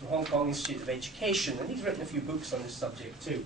from Hong Kong Institute of Education, and he's written a few books on this subject too.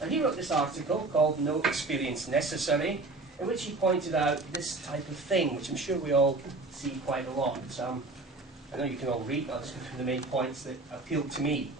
And he wrote this article called No Experience Necessary, in which he pointed out this type of thing, which I'm sure we all see quite a lot. I know you can all read, I'll just go through the main points that appealed to me.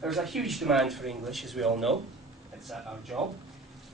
There's a huge demand for English, as we all know. It's our job.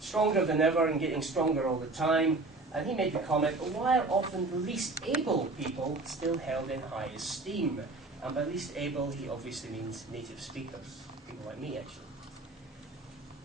Stronger than ever and getting stronger all the time. And he made the comment, why are often the least able people still held in high esteem? And by least able, he obviously means native speakers, people like me, actually.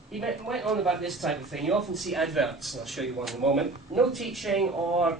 He went on about this type of thing. You often see adverts, and I'll show you one in a moment. No teaching or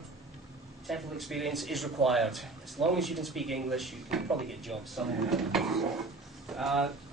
TEFL experience is required. As long as you can speak English, you can probably get jobs somewhere.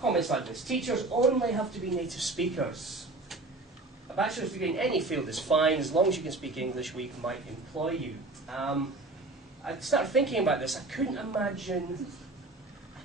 Comments like this. Teachers only have to be native speakers. A bachelor's degree in any field is fine. As long as you can speak English, we might employ you. I started thinking about this. I couldn't imagine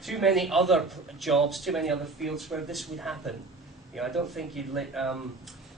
too many other jobs, too many other fields where this would happen. You know, I don't think you'd let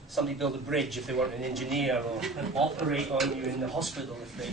somebody build a bridge if they weren't an engineer, or operate on you in the hospital if they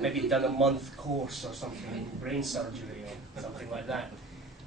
maybe done a month course or something in brain surgery or something like that.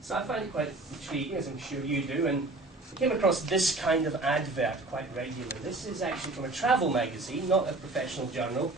So I find it quite intriguing, as I'm sure you do, and I came across this kind of advert quite regularly. This is actually from a travel magazine, not a professional journal,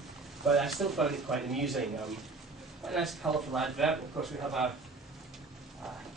but I still found it quite amusing. Quite a nice, colourful advert. Of course, we have our,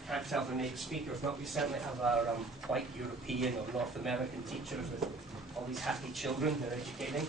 can't tell if they're native speakers, not. We certainly have our white European or North American teachers with all these happy children they're educating.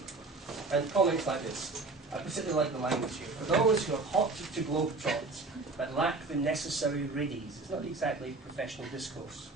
And comments like this. I particularly like the language here. For those who are hot to globetrot, but lack the necessary readies. It's not exactly professional discourse.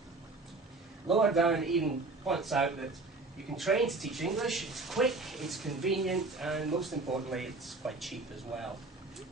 Lower down, it even points out that you can train to teach English. It's quick, it's convenient, and most importantly, it's quite cheap as well.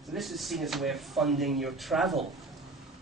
So this is seen as a way of funding your travel.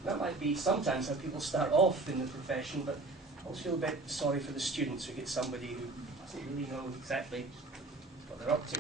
That might be sometimes how people start off in the profession, but I always feel a bit sorry for the students who get somebody who doesn't really know exactly what they're up to.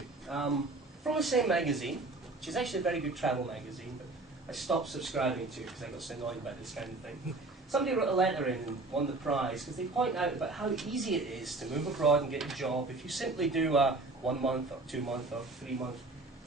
From the same magazine, which is actually a very good travel magazine, but I stopped subscribing to it because I got so annoyed by this kind of thing. Somebody wrote a letter in and won the prize because they point out about how easy it is to move abroad and get a job if you simply do a 1 month or 2 month or 3 month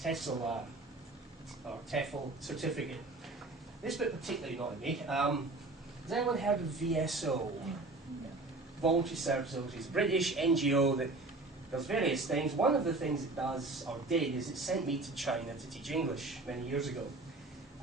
TESOL or TEFL certificate. This bit particularly annoyed me. Has anyone heard of VSO? Voluntary Service Overseas, a British NGO that does various things. One of the things it does, or did, is it sent me to China to teach English many years ago.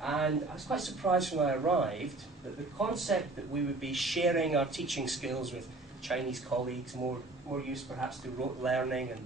And I was quite surprised when I arrived that the concept that we would be sharing our teaching skills with Chinese colleagues, more used perhaps to rote learning and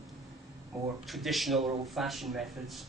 more traditional or old-fashioned methods,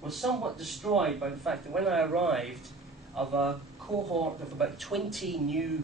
was somewhat destroyed by the fact that when I arrived, of a cohort of about 20 new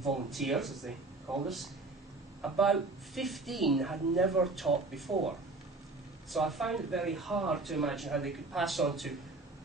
volunteers, as they called us, about 15 had never taught before. So I found it very hard to imagine how they could pass on to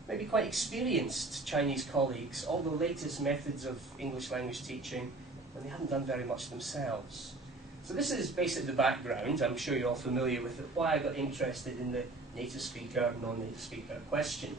maybe quite experienced Chinese colleagues all the latest methods of English language teaching when they hadn't done very much themselves. So this is basically the background. I'm sure you're all familiar with it, why I got interested in the native speaker, non-native speaker question.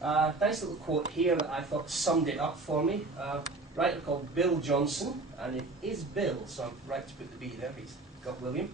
Nice little quote here that I thought summed it up for me. A writer called Bill Johnson, and it is Bill, so I'm right to put the B there, he's got William.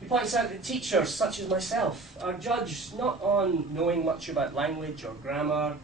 He points out that teachers, such as myself, are judged not on knowing much about language or grammar,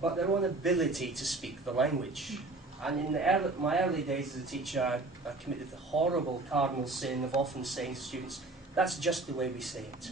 but their own ability to speak the language. And in my early days as a teacher, I committed the horrible cardinal sin of often saying to students, that's just the way we say it,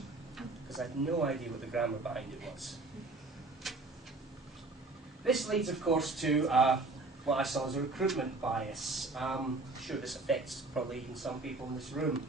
because I had no idea what the grammar behind it was. This leads, of course, to what I saw as a recruitment bias. I'm sure this affects probably even some people in this room.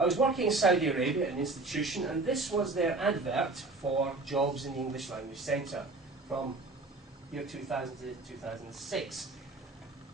I was working in Saudi Arabia at an institution, and this was their advert for jobs in the English Language Centre from year 2000 to 2006.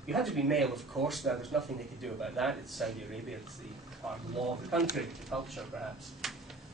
You had to be male, of course. Now, there's nothing they could do about that. It's Saudi Arabia. It's the part of the law of the country, the culture, perhaps.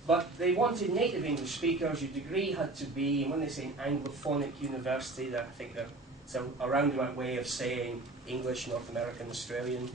But they wanted native English speakers. Your degree had to be, and when they say an Anglophonic university, I think it's a roundabout way of saying English, North American, Australian.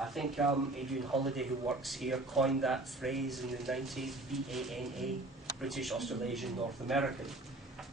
I think Adrian Holliday, who works here, coined that phrase in the 90s, BANA, British, Australasian, North American.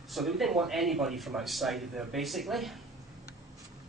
So they didn't want anybody from outside of there, basically.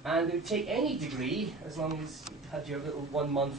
And they would take any degree, as long as you had your little 1 month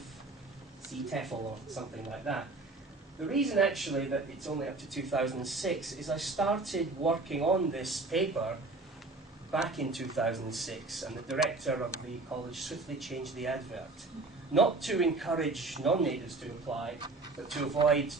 TEFL or something like that. The reason, actually, that it's only up to 2006 is I started working on this paper back in 2006, and the director of the college swiftly changed the advert, not to encourage non-natives to apply, but to avoid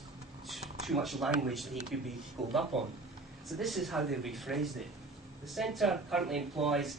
too much language that he could be pulled up on. So this is how they rephrased it. The centre currently employs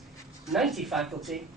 90 faculty,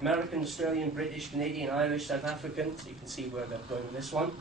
American, Australian, British, Canadian, Irish, South African, so you can see where they're going with this one.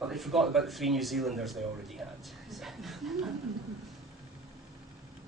But they forgot about the 3 New Zealanders they already had.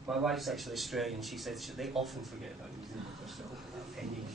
My wife's actually Australian. She says they often forget about New Zealanders, so pending.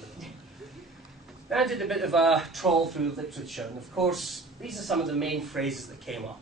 Then I did a bit of a trawl through literature, and of course, these are some of the main phrases that came up.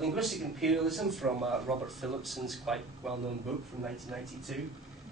Linguistic Imperialism from Robert Phillipson's quite well-known book from 1992.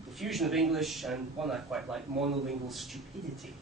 The Fusion of English, and one I quite like, Monolingual Stupidity.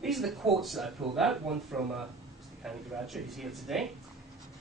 These are the quotes that I pulled out, one from Mr. Canning graduate who's here today.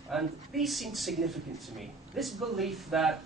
And these seem significant to me. This belief that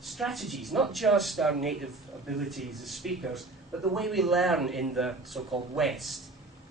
strategies, not just our native abilities as speakers, but the way we learn in the so-called West,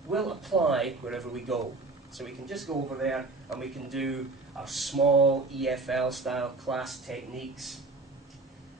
will apply wherever we go. So we can just go over there and we can do our small EFL-style class techniques,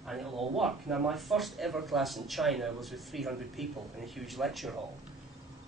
and it'll all work. Now, my first ever class in China was with 300 people in a huge lecture hall.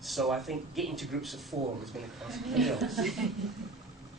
So I think getting to groups of 4 was going to cause chaos.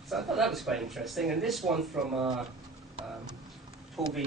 So I thought that was quite interesting. And this one from Tove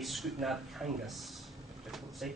Skutnab Kangas, difficult to say.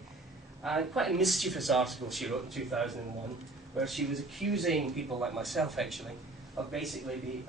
Quite a mischievous article she wrote in 2001, where she was accusing people like myself, actually, of basically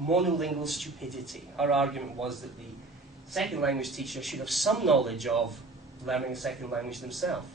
monolingual stupidity. Her argument was that the second language teacher should have some knowledge of learning a second language themselves.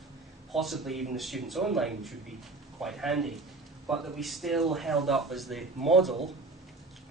Possibly even the student's own language would be quite handy. But that we still held up as the model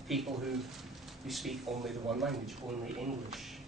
people who speak only the one language, only English.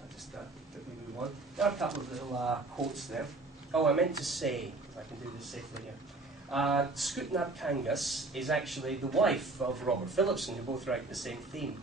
I'll just quickly move on. There are a couple of little quotes there. Oh, I meant to say, if I can do this safely here. Skutnab Kangas is actually the wife of Robert Phillipson, who both write the same theme.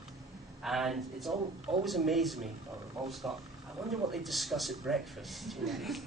And it's always amazed me, or I've always thought, I wonder what they discuss at breakfast, you know, these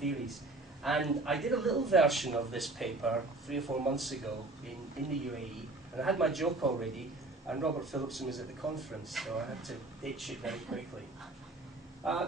theories. And I did a little version of this paper 3 or 4 months ago in the UAE, and I had my joke already, and Robert Phillipson was at the conference, so I had to ditch it very quickly.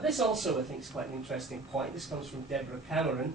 This also, I think, is quite an interesting point. This comes from Deborah Cameron,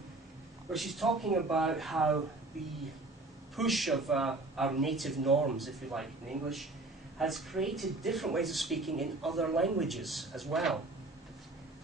where she's talking about how the push of our native norms, if you like, in English, has created different ways of speaking in other languages as well.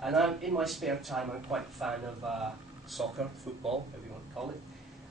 And in my spare time, I'm quite a fan of soccer, football, whatever you want to call it.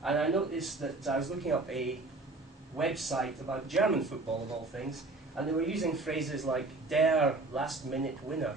And I noticed that I was looking up a website about German football, of all things, and they were using phrases like der last-minute winner.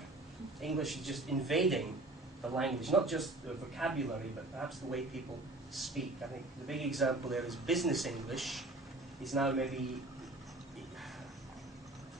English is just invading the language, not just the vocabulary, but perhaps the way people speak. I think the big example there is business English is now maybe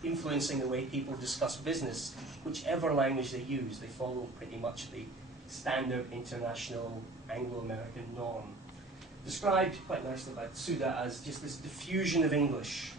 influencing the way people discuss business, whichever language they use. They follow pretty much the standard international Anglo-American norm. Described quite nicely by Tsuda as just this diffusion of English.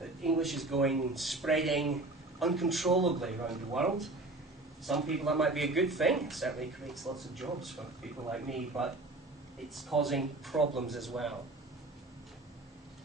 That English is spreading uncontrollably around the world. Some people that might be a good thing. It certainly creates lots of jobs for people like me, but it's causing problems as well.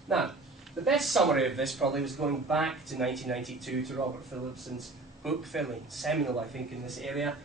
Now, the best summary of this probably was going back to 1992 to Robert Phillipson's book, fairly seminal, I think, in this area,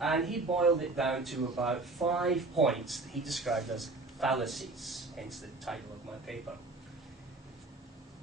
and he boiled it down to about 5 points that he described as fallacies, hence the title of my paper.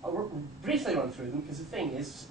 I'll briefly run through them, because the thing is,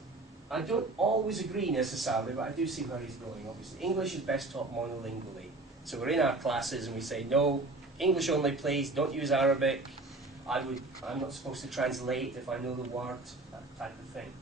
I don't always agree necessarily, but I do see where he's going, obviously. English is best taught monolingually. So we're in our classes and we say, no, English only please, don't use Arabic. I'm not supposed to translate if I know the word, that type of thing.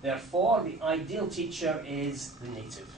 Therefore, the ideal teacher is the native.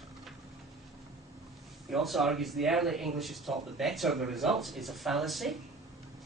He also argues the earlier English is taught, the better the results, is a fallacy.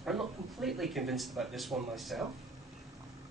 I'm not completely convinced about this one myself.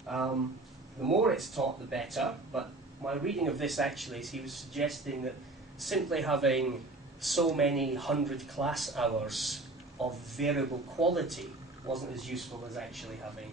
The more it's taught, the better, but my reading of this actually is he was suggesting that simply having so many 100 class hours of variable quality wasn't as useful as actually having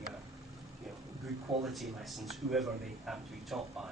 good quality lessons, whoever they happen to be taught by.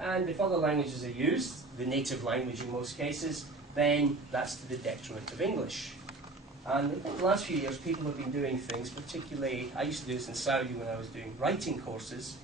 And if other languages are used, the native language in most cases, then that's to the detriment of English. And in the last few years, people have been doing things, particularly, I used to do this in Saudi when I was doing writing courses,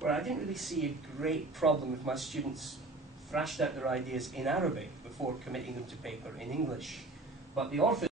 where I didn't really see a great problem if my students thrashed out their ideas in Arabic before committing them to paper in English. but the ortho